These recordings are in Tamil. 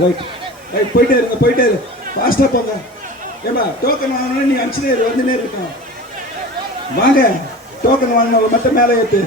ரைட் ரைட் போயிட்டே இரு ஃபாஸ்ட்டாக போங்க. ஏமா டோக்கன் வாங்கணும், நீ அனுப்பிச்சுனே இரு, வந்துனே இருக்கட்டும். வாங்க டோக்கன் வாங்கினவங்க மட்டும் மேலே ஏற்று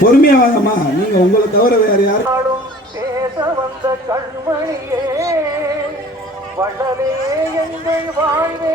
பொறுமையா வாங்கம்மா. நீங்க உங்களை தவிர வேற யாரும் பேச வந்த கண்மணியே வளரே எங்கள் வாழ்வே.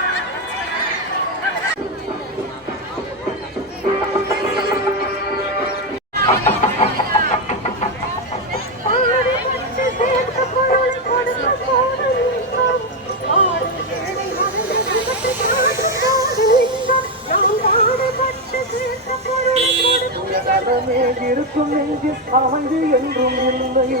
இருக்கும் நெஞ்சில் அமைதி என்றும் இல்லை,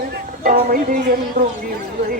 அமைதி என்றும் இல்லை.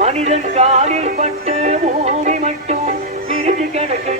மனிதன் காலில் பட்ட பூமி மட்டும் பிரிஞ்சு கிடக்கு.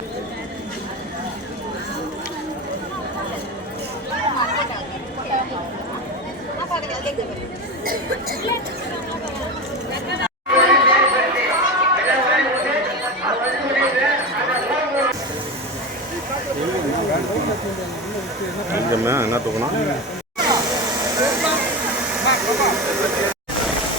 என்ன தூக்கணும்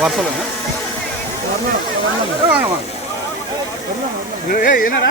வர சொல்லுங்க. வாங்க வாங்க. என்னடா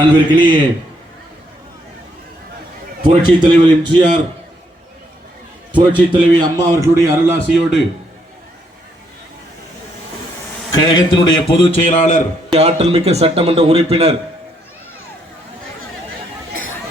அன்பிற்கிலேயே புரட்சி தலைவர் எம்ஜிஆர், புரட்சி தலைவி அம்மா அவர்களுடைய அருளாசியோடு கழகத்தினுடைய பொதுச் செயலாளர், ஆற்றல் மிக்க சட்டமன்ற உறுப்பினர்,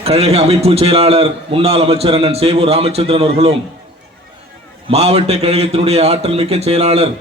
கழக அமைப்பு செயலாளர், முன்னாள் அமைச்சர் அண்ணன் சேவூர் ராமச்சந்திரன் அவர்களும், மாவட்ட கழகத்தினுடைய ஆற்றல் மிக்க செயலாளர்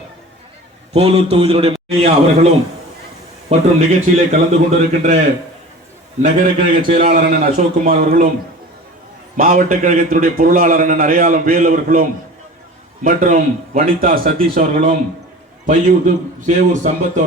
போலூர் தொகுதியினுடைய அவர்களும் மற்றும் நிகழ்ச்சியிலே கலந்து கொண்டிருக்கின்ற நகர கழக செயலாளர் அண்ணன் அசோக்குமார் அவர்களும், மாவட்ட கழகத்தினுடைய பொருளாளர் அண்ணன் அரையாளம் வேல் அவர்களும் மற்றும் வனிதா சதீஷ் அவர்களும், பையூர் சேவூர் சம்பத்.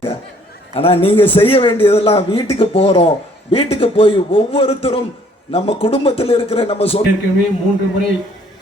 ஆனா நீங்க செய்ய வேண்டியதெல்லாம் வீட்டுக்கு போறோம், வீட்டுக்கு போய் ஒவ்வொருத்தரும் நம்ம குடும்பத்தில் இருக்கிற நம்ம ஏற்கனவே 3 முறை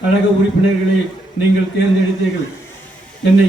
கழக உறுப்பினர்களை நீங்கள் தேர்ந்தெடுத்தீர்கள். என்னை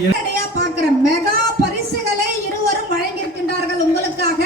பார்க்கிற மெகா பரிசுகளை இருவரும் வழங்கியிருக்கின்றார்கள் உங்களுக்காக.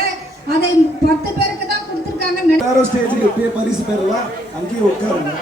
அதை 10 பேருக்கு தான் கொடுத்திருக்காங்க. எல்லாரும் ஸ்டேஜுக்கு போய் பரிசு பெறலாம், அங்கேயே உட்காருங்க.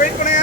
வெயிட் பண்ணுங்க.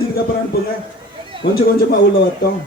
இதுக்கப்புறம் அனுப்புங்க, கொஞ்சம் கொஞ்சமா உள்ள வரட்டும்.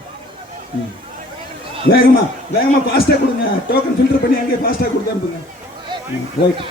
வேகமா வேகமா ஃபாஸ்டா கொடுங்க. டோக்கன் ஃபில்டர் பண்ணி அங்கே ஃபாஸ்டா கொடுத்து அனுப்புங்க. ரைட்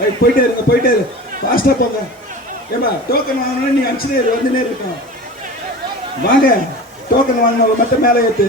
ரைட் போயிட்டே இரு ஃபாஸ்டா போங்க. ஏமா டோக்கன் வாங்கணும், நீ அனுப்பிச்சுனே இரு, வந்துனே இருக்கட்டும். வாங்க டோக்கன் வாங்கினவங்க மட்டும் மேலே ஏற்று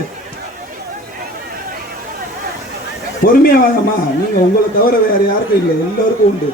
பொறுமையா வாங்கம்மா. நீங்க உங்களை தவிர வேற யாருக்கும் இல்லை, எல்லாருக்கும் உண்டு.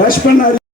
ரஷ் பண்ணாரு.